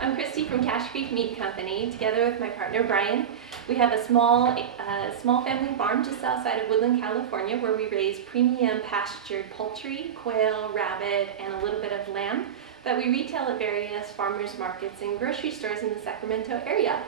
I'm Christy from Cache Creek Meat Company. Together with my partner Brian, we have a small family farm just outside of Woodland, California, where we raise premium pastured poultry, quail, rabbit, and a little bit of lamb that we retail at various farmers markets and grocery stores in the Sacramento area.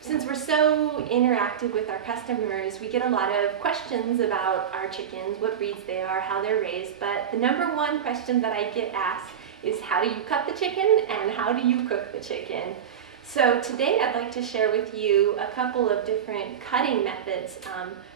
Since we're so interactive with our customers, we get a lot of questions about our chickens, what breeds they are, how they're raised, but the number one question that I get asked is how do you cut the chicken and how do you cook the chicken? So today I'd like to share with you a couple of different cutting methods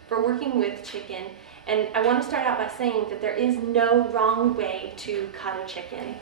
for working with chicken. And I want to start out by saying that there is no wrong way to cut a chicken.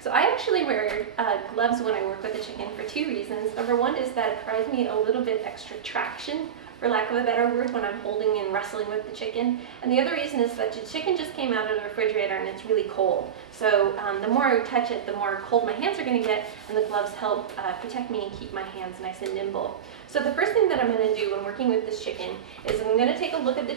So I actually wear gloves when I work with the chicken for two reasons. Number one is that it provides me a little bit extra traction, for lack of a better word, when I'm holding and wrestling with the chicken. And the other reason is that the chicken just came out of the refrigerator and it's really cold. So the more I touch it, the more cold my hands are going to get, and the gloves help protect me and keep my hands nice and nimble. So the first thing that I'm going to do when working with this chicken is I'm going to take a look at the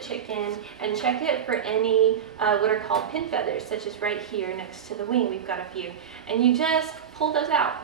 chicken and check it for any what are called pin feathers, such as right here next to the wing. We've got a few. And you just pull those out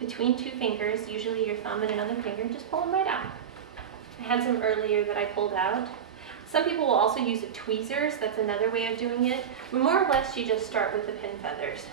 between two fingers, usually your thumb and another finger, and just pull them right out. I had some earlier that I pulled out. Some people will also use a tweezers. That's another way of doing it. But more or less, you just start with the pin feathers.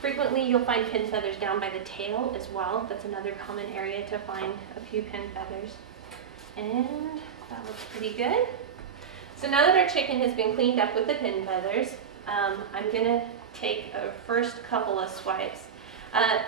Frequently, you'll find pin feathers down by the tail as well. That's another common area to find a few pin feathers. And that looks pretty good. So now that our chicken has been cleaned up with the pin feathers, I'm going to take a first couple of swipes.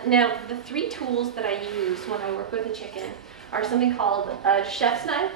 Now, the three tools that I use when I work with a chicken are something called a chef's knife,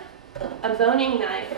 a boning knife,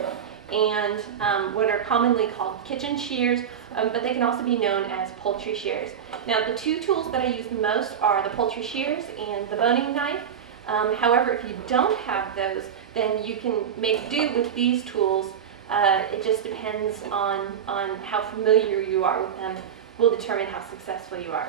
and what are commonly called kitchen shears, but they can also be known as poultry shears. Now, the two tools that I use the most are the poultry shears and the boning knife. However, if you don't have those, then you can make do with these tools. It just depends on how familiar you are with them will determine how successful you are.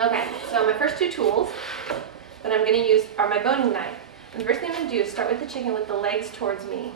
Okay, so my first two tools that I'm going to use are my boning knife. And the first thing I'm going to do is start with the chicken with the legs towards me.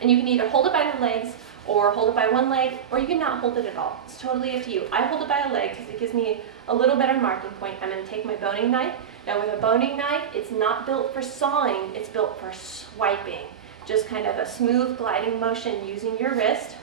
And you can either hold it by the legs or hold it by one leg, or you can not hold it at all. It's totally up to you. I hold it by a leg because it gives me a little better marking point. I'm going to take my boning knife. Now with a boning knife, it's not built for sawing, it's built for swiping. Just kind of a smooth gliding motion using your wrist.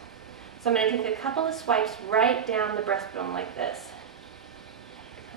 So I'm going to take a couple of swipes right down the breastbone like this.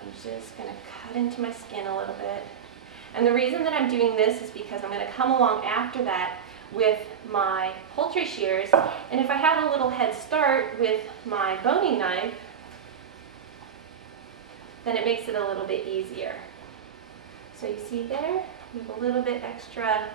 I'm just going to cut into my skin a little bit. And the reason that I'm doing this is because I'm going to come along after that with my poultry shears. And if I had a little head start with my boning knife, then it makes it a little bit easier. So you see there, we have a little bit extra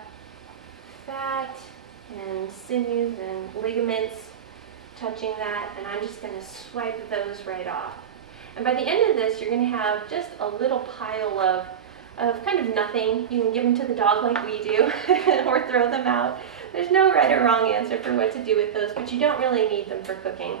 fat and sinews and ligaments touching that, and I'm just going to swipe those right off. And by the end of this, you're going to have just a little pile of kind of nothing. You can give them to the dog like we do, or throw them out. There's no right or wrong answer for what to do with those, but you don't really need them for cooking.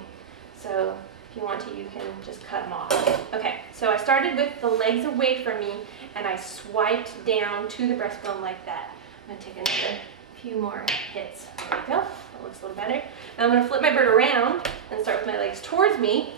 So if you want to, you can just cut them off. Okay, so I started with the legs away from me, and I swiped down to the breastbone like that. I'm going to take another few more hits. There we go. That looks a little better. Now I'm going to flip my bird around and start with my legs towards me.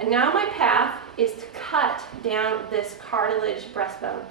And now my path is to cut down this cartilage breastbone.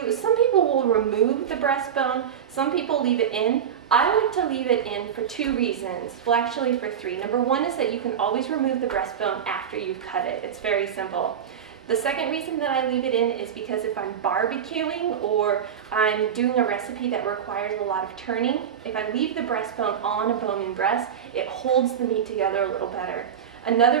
Some people will remove the breastbone, some people leave it in. I like to leave it in for two reasons. Well, actually for three. Number one is that you can always remove the breastbone after you've cut it. It's very simple. The second reason that I leave it in is because if I'm barbecuing or I'm doing a recipe that requires a lot of turning, if I leave the breastbone on a bone and breast, it holds the meat together a little better. Another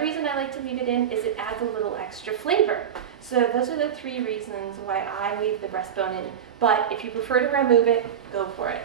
reason I like to leave it in is it adds a little extra flavor. So those are the three reasons why I leave the breastbone in. But if you prefer to remove it, go for it.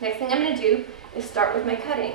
Next thing I'm going to do is start with my cutting.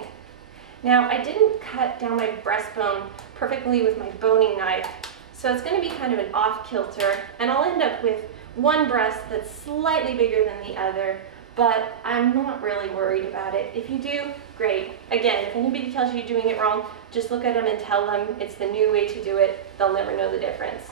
Now, I didn't cut down my breastbone perfectly with my boning knife, so it's going to be kind of an off-kilter, and I'll end up with one breast that's slightly bigger than the other, but I'm not really worried about it. If you do, great. Again, if anybody tells you you're doing it wrong, just look at them and tell them it's the new way to do it. They'll never know the difference.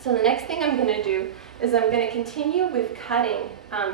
So the next thing I'm going to do is I'm going to continue with cutting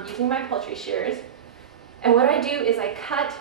using my poultry shears. And what I do is I cut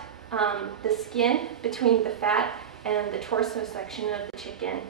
the skin between the fat and the torso section of the chicken,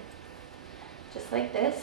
just like this.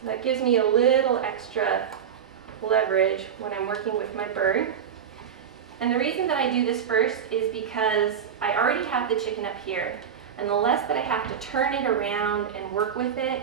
So that gives me a little extra leverage when I'm working with my bird. And the reason that I do this first is because I already have the chicken up here, and the less that I have to turn it around and work with it,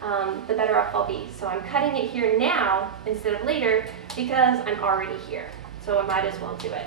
the better off I'll be. So I'm cutting it here now instead of later because I'm already here. So I might as well do it.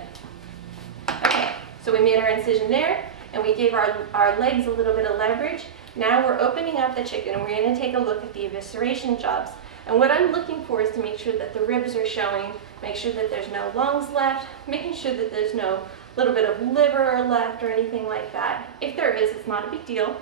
Okay, so we made our incision there, and we gave our legs a little bit of leverage. Now we're opening up the chicken, and we're going to take a look at the evisceration jobs. And what I'm looking for is to make sure that the ribs are showing, make sure that there's no lungs left, making sure that there's no little bit of liver left or anything like that. If there is, it's not a big deal.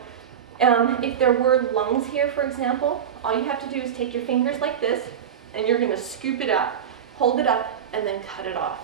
If there were lungs here, for example, all you have to do is take your fingers like this, and you're going to scoop it up, hold it up, and then cut it off.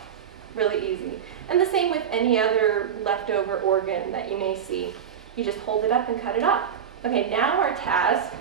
Really easy. And the same with any other leftover organ that you may see. You just hold it up and cut it off. Okay, now our task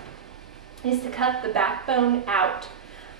is to cut the backbone out.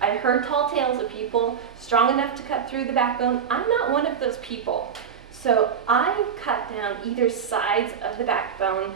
I've heard tall tales of people strong enough to cut through the backbone. I'm not one of those people. So I cut down either sides of the backbone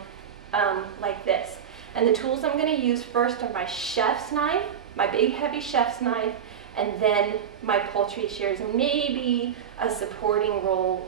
like this. And the tools I'm going to use first are my chef's knife, my big heavy chef's knife, and then my poultry shears, and maybe a supporting roll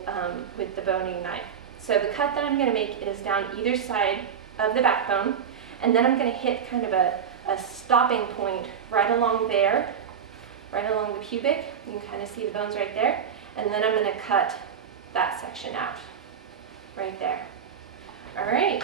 with the boning knife. So the cut that I'm going to make is down either side of the backbone, and then I'm going to hit kind of a stopping point right along there, right along the pubic. You can kind of see the bones right there. And then I'm going to cut that section out, right there. All right.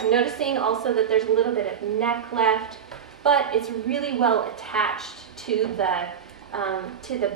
I'm noticing also that there's a little bit of neck left, but it's really well attached to the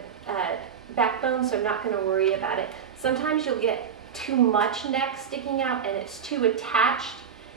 backbone, so I'm not going to worry about it. Sometimes you'll get too much neck sticking out and it's too attached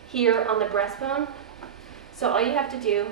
here on the breastbone. So all you have to do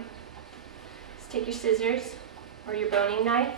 is take your scissors or your boning knife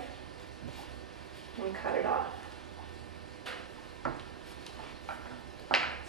and cut it off.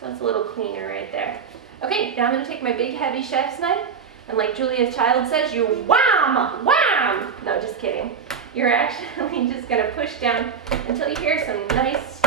So it's a little cleaner right there. Okay, now I'm going to take my big heavy chef's knife, and like Julia Child says, you wham, wham! No, just kidding. You're actually just going to push down until you hear some nice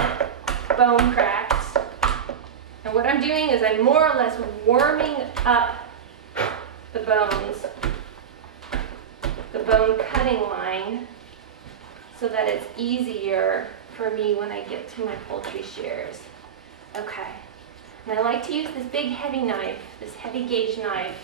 bone cracks. And what I'm doing is I'm more or less warming up the bones, the bone cutting line, so that it's easier for me when I get to my poultry shears. Okay, and I like to use this big heavy knife, this heavy gauge knife,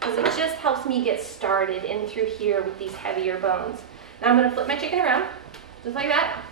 because it just helps me get started in through here with these heavier bones. Now I'm going to flip my chicken around, just like that.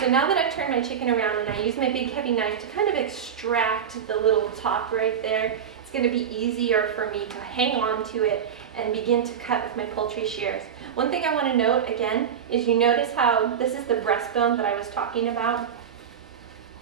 So now that I've turned my chicken around and I use my big heavy knife to kind of extract the little top right there, it's going to be easier for me to hang on to it and begin to cut with my poultry shears. One thing I want to note again is you notice how this is the breastbone that I was talking about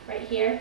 right here.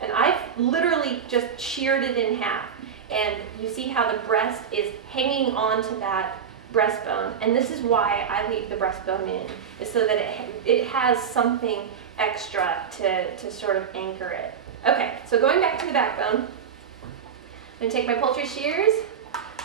And I've literally just sheared it in half. And you see how the breast is hanging on to that breastbone. And this is why I leave the breastbone in, is so that it has something extra to sort of anchor it. Okay, so going back to the backbone, I'm going to take my poultry shears,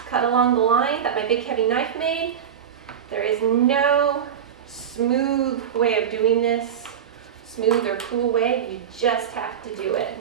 cut along the line that my big heavy knife made. There is no smooth way of doing this, smooth or cool way. You just have to do it.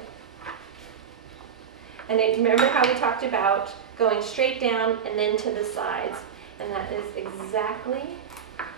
And remember how we talked about going straight down and then to the sides. And that is exactly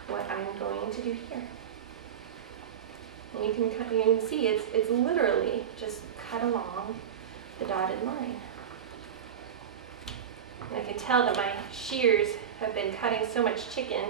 what I'm going to do here. And you can see it's literally just cut along the dotted line. And I can tell that my shears have been cutting so much chicken,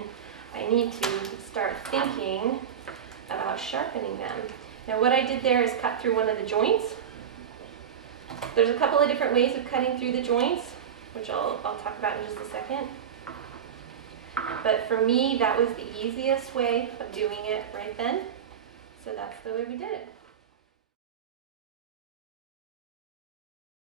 I need to start thinking about sharpening them. Now what I did there is cut through one of the joints. There's a couple of different ways of cutting through the joints, which I'll talk about in just a second. But for me, that was the easiest way of doing it right then. So that's the way we did it.